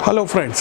Hello friends,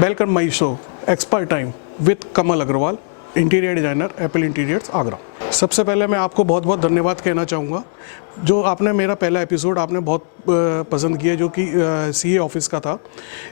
welcome my show expert time with Kamal Agarwal, interior designer, Apple Interiors, Agra. सबसे पहले मैं आपको बहुत बहुत धन्यवाद कहना चाहूँगा। जो आपने मेरा पहला एपिसोड आपने बहुत पसंद किया, जो कि सीए ऑफिस का था।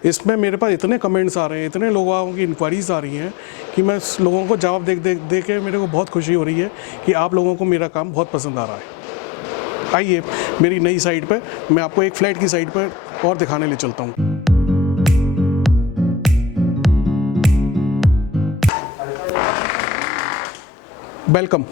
इसमें मेरे पास इतने कमेंट्स आ रहे हैं, इतने लोगों की इंक्वायरीज़ आ रही हैं कि मैं लोगों को जवाब दे के मेरे को बहुत खुशी हो रही है कि आप लोगों को मेरा काम बहुत पसंद आ रहा है। आइए मेरी नई साइट पर मैं आपको एक फ्लैट की साइट पर और दिखाने ले चलता हूँ। वेलकम,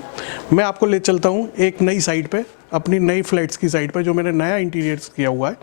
मैं आपको ले चलता हूँ एक नई साइट पे, अपनी नई फ्लैट्स की साइट पे, जो मैंने नया इंटीरियर्स किया हुआ है।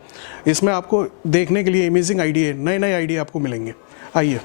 इसमें आपको देखने के लिए अमेजिंग आइडिया, नए आइडिया आपको मिलेंगे। आइए।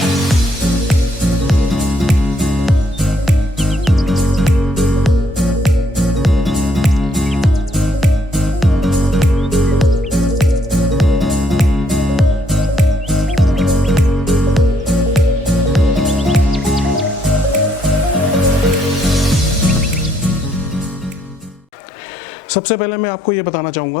सबसे पहले मैं आपको ये बताना चाहूँगा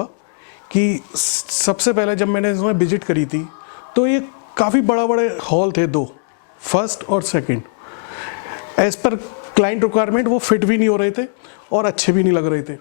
कि सबसे पहले जब मैंने इसमें विजिट करी थी तो ये काफ़ी बड़े हॉल थे, दो, फर्स्ट और second. As per client requirement वो फिट भी नहीं हो रहे थे और अच्छे भी नहीं लग रहे थे।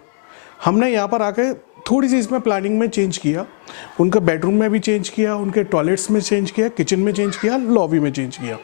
हमने यहाँ पर आके थोड़ी सी इसमें प्लानिंग में चेंज किया, उनके बेडरूम में भी चेंज किया, उनके टॉयलेट्स में चेंज किया, किचन में चेंज किया, लॉबी में चेंज किया।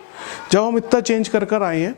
जब हम इतना चेंज कर आए हैं,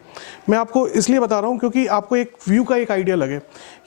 मैं आपको इसलिए बता रहा हूँ क्योंकि आपको एक व्यू का एक आइडिया लगे।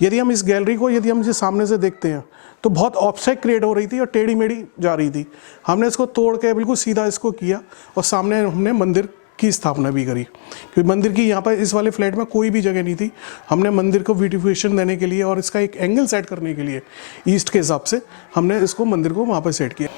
यदि हम इस गैलरी को यदि हम इसे सामने से देखते हैं तो बहुत ऑब्स्टेक क्रिएट हो रही थी और टेढ़ी मेढ़ी जा रही थी। हमने इसको तोड़ के बिल्कुल सीधा इसको किया और सामने हमने मंदिर की स्थापना भी करी, क्योंकि मंदिर की यहाँ पर इस वाले फ्लैट में कोई भी जगह नहीं थी। हमने मंदिर को ब्यूटिफिकेशन देने के लिए और इसका एक एंगल सेट करने के लिए ईस्ट के हिसाब से हमने इसको मंदिर को वहाँ पर सेट किया।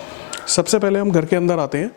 सबसे पहले हम घर के अंदर आते हैं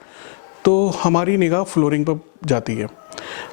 तो हमारी निगाह फ्लोरिंग पर जाती है।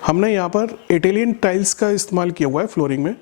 हमने यहाँ पर इटालियन टाइल्स का इस्तेमाल किया हुआ है फ्लोरिंग में,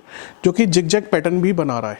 जो कि जिग-जैग पैटर्न भी बना रहा है।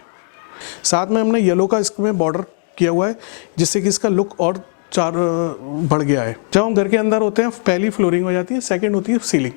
साथ में हमने येलो का इसमें बॉर्डर किया हुआ है, जिससे कि इसका लुक और चार बढ़ गया है। जब हम घर के अंदर होते हैं, पहली फ्लोरिंग हो जाती है, सेकंड होती है सीलिंग।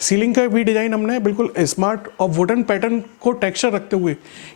सीलिंग का भी डिज़ाइन हमने बिल्कुल स्मार्ट और वुडन पैटर्न को टेक्सचर रखते हुए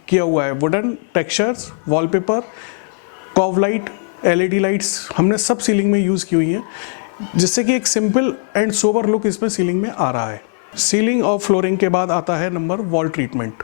किया हुआ है। Wooden textures, wallpaper, cove light, LED lights हमने सब सीलिंग में यूज़ की हुई हैं, जिससे कि एक सिंपल एंड सोबर लुक इसमें सीलिंग में आ रहा है। सीलिंग और फ्लोरिंग के बाद आता है number wall treatment.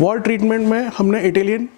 Wall treatment में हमने इटालियन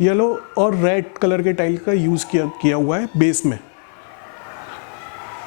येलो और रेड कलर के टाइल का यूज़ किया हुआ है बेस में,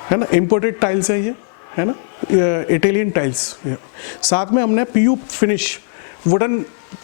है ना। इम्पोर्टेड टाइल्स है ये, है ना, इटालियन टाइल्स। साथ में हमने PU finish wooden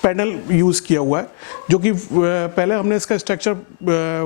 panel use किया हुआ है, जो कि पहले हमने इसका स्ट्रक्चर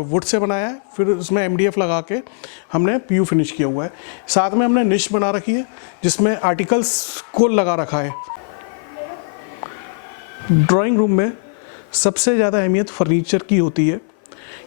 वुड से बनाया है, फिर उसमें एमडीएफ लगा के हमने पीयू फिनिश किया हुआ है। साथ में हमने निश बना रखी है, जिसमें आर्टिकल्स को लगा रखा है। ड्राइंग रूम में सबसे ज़्यादा अहमियत फर्नीचर की होती है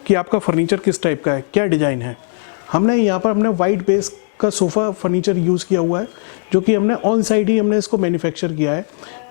कि आपका फर्नीचर किस टाइप का है, क्या डिज़ाइन है। हमने यहाँ पर हमने वाइट बेस का सोफ़ा फर्नीचर यूज़ किया हुआ है, जो कि हमने ऑन साइड ही हमने इसको मैन्युफैक्चर किया है।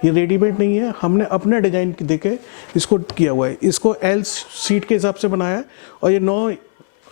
ये रेडीमेड नहीं है, हमने अपने डिज़ाइन देके इसको किया हुआ है। इसको एल सीट के हिसाब से बनाया है और ये 9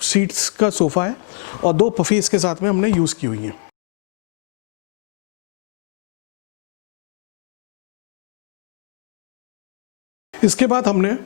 सीट्स का सोफ़ा है और 2 पफ़ी इसके साथ में हमने यूज़ की हुई हैं। इसके बाद हमने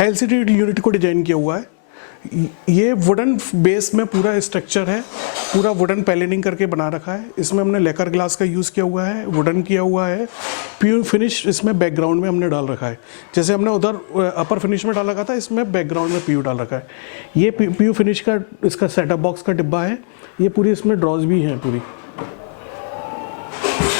एलसीडी यूनिट को डिज़ाइन किया हुआ है। ये वुडन बेस में पूरा स्ट्रक्चर है, पूरा वुडन पैलेनिंग करके बना रखा है। इसमें हमने लेकर ग्लास का यूज़ किया हुआ है, वुडन किया हुआ है, प्योर फिनिश इसमें बैकग्राउंड में हमने डाल रखा है। जैसे हमने उधर अपर फिनिश में डाल रखा था, इसमें बैकग्राउंड में प्योर डाल रखा है। ये प्योर फिनिश का इसका सेटअप बॉक्स का डिब्बा है। ये पूरी इसमें ड्रॉज भी हैं पूरी।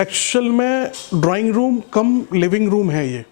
एक्चुअल में drawing room cum living room है ये,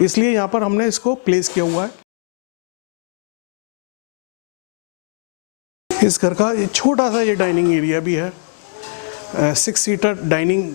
इसलिए यहाँ पर हमने इसको प्लेस किया हुआ है। इस घर का ये छोटा सा ये डाइनिंग एरिया भी है। 6 सीटर डाइनिंग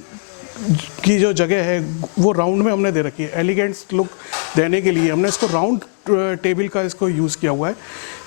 की जो जगह है वो राउंड में हमने दे रखी है। एलिगेंट लुक देने के लिए हमने इसको राउंड टेबल का इसको यूज़ किया हुआ है।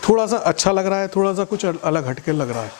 थोड़ा सा अच्छा लग रहा है, थोड़ा सा कुछ अलग हटके लग रहा है।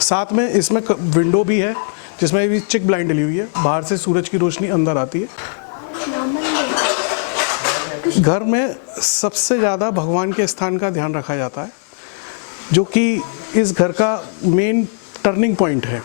साथ में इसमें विंडो भी है, जिसमें भी चिक ब्लाइंड डली हुई है, बाहर से सूरज की रोशनी अंदर आती है। घर में सबसे ज़्यादा भगवान के स्थान का ध्यान रखा जाता है, जो कि इस घर का मेन टर्निंग पॉइंट है।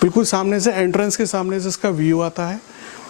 बिल्कुल सामने से, एंट्रेंस के सामने से इसका व्यू आता है।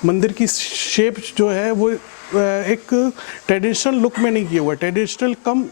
मंदिर की शेप जो है वो एक ट्रेडिशनल लुक में नहीं किया हुआ है, ट्रेडिशनल कम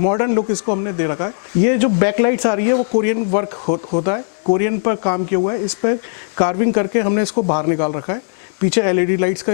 मॉडर्न लुक इसको हमने दे रखा है। ये जो बैकलाइट्स आ रही है वो कोरियन वर्क होता है, कोरियन पर काम किया हुआ है। इस पर कार्विंग करके हमने इसको बाहर निकाल रखा है। पीछे एलईडी लाइट्स का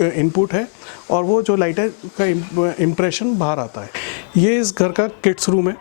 इनपुट है और वो जो लाइट है का इम्प्रेशन बाहर आता है। ये इस घर का किड्स रूम है,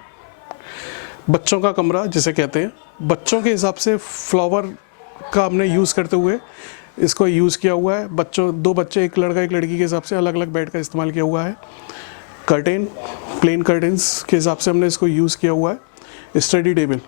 बच्चों का कमरा जिसे कहते हैं। बच्चों के हिसाब से फ्लावर का हमने यूज़ करते हुए इसको यूज़ किया हुआ है। दो बच्चे, एक लड़का एक लड़की के हिसाब से अलग अलग बेड का इस्तेमाल किया हुआ है। कर्टेन, प्लेन कर्टेन्स के हिसाब से हमने इसको यूज़ किया हुआ है। स्टडी टेबल,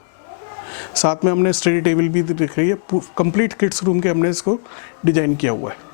साथ में हमने स्टडी टेबल भी दिख रही है। कंप्लीट किड्स रूम के हमने इसको डिजाइन किया हुआ है।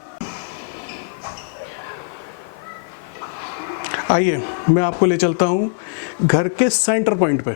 आइए मैं आपको ले चलता हूँ घर के सेंटर पॉइंट पे,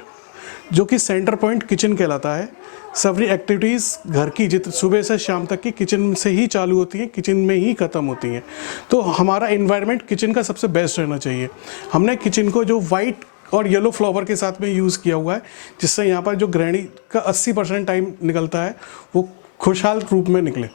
जो कि सेंटर पॉइंट किचन कहलाता है। सभी एक्टिविटीज़ घर की सुबह से शाम तक की किचन से ही चालू होती हैं, किचन में ही ख़त्म होती हैं। तो हमारा इन्वायरमेंट किचन का सबसे बेस्ट रहना चाहिए। हमने किचन को जो वाइट और येलो फ्लावर के साथ में यूज़ किया हुआ है, जिससे यहाँ पर जो गृहिणी का 80% टाइम निकलता है वो खुशहाल रूप में निकले।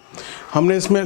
हमने इसमें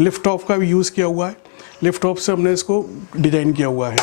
लिफ्ट ऑफ का भी यूज़ किया हुआ है। लिफ्ट ऑफ से हमने इसको डिज़ाइन किया हुआ है।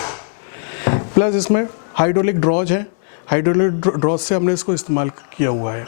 प्लस इसमें हाइड्रोलिक ड्रॉज है, हाइड्रोलिक ड्रॉज से हमने इसको इस्तेमाल किया हुआ है।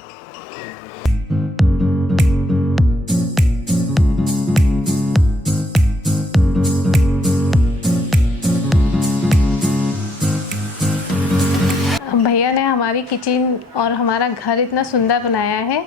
भैया ने हमारी किचन और हमारा घर इतना सुंदर बनाया है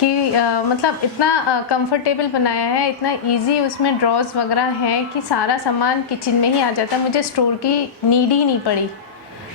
कि मतलब इतना कंफर्टेबल बनाया है, इतना इजी उसमें ड्रॉज वगैरह हैं कि सारा सामान किचन में ही आ जाता है। मुझे स्टोर की नीड ही नहीं पड़ी।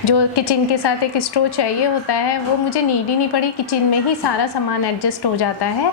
जो किचन के साथ एक स्टोर चाहिए होता है वो मुझे नीड ही नहीं पड़ी। किचन में ही सारा सामान एडजस्ट हो जाता है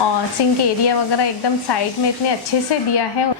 और सिंक एरिया वगैरह एकदम साइड में इतने अच्छे से दिया है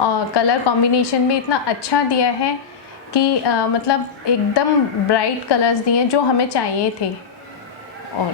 और कलर कॉम्बिनेशन भी इतना अच्छा दिया है कि मतलब एकदम ब्राइट कलर्स दिए जो हमें चाहिए थे। और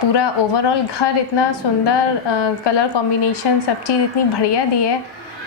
पूरा ओवरऑल घर इतना सुंदर, कलर कॉम्बिनेशन सब चीज़ इतनी बढ़िया दी है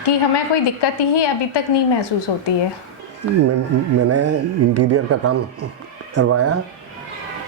कि हमें कोई दिक्कत ही अभी तक नहीं महसूस होती है। मैंने इंटीरियर का काम करवाया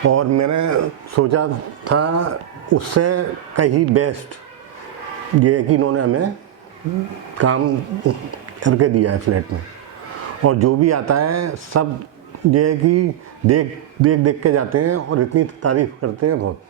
और मैंने सोचा था उससे कहीं बेस्ट ये है कि इन्होंने हमें काम करके दिया है फ्लैट में। और जो भी आता है सब ये है कि देख के जाते हैं और इतनी तारीफ़ करते हैं बहुत।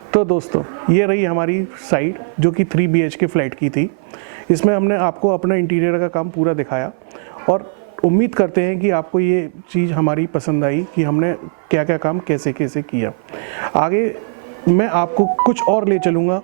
तो दोस्तों, ये रही हमारी साइट जो कि 3 BHK फ्लैट की थी। इसमें हमने आपको अपना इंटीरियर का काम पूरा दिखाया और उम्मीद करते हैं कि आपको ये चीज़ हमारी पसंद आई कि हमने क्या क्या काम कैसे कैसे किया। आगे मैं आपको कुछ और ले चलूँगा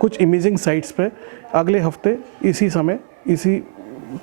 कुछ इमेजिंग साइट्स पे अगले हफ्ते इसी समय इसी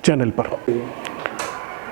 चैनल पर।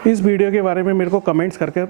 इस वीडियो के बारे में मेरे को कमेंट्स करके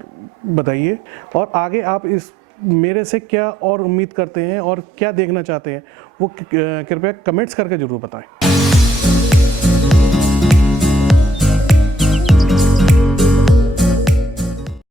बताइए और आगे आप इस मेरे से क्या और उम्मीद करते हैं और क्या देखना चाहते हैं वो कृपया कमेंट्स करके ज़रूर बताएं।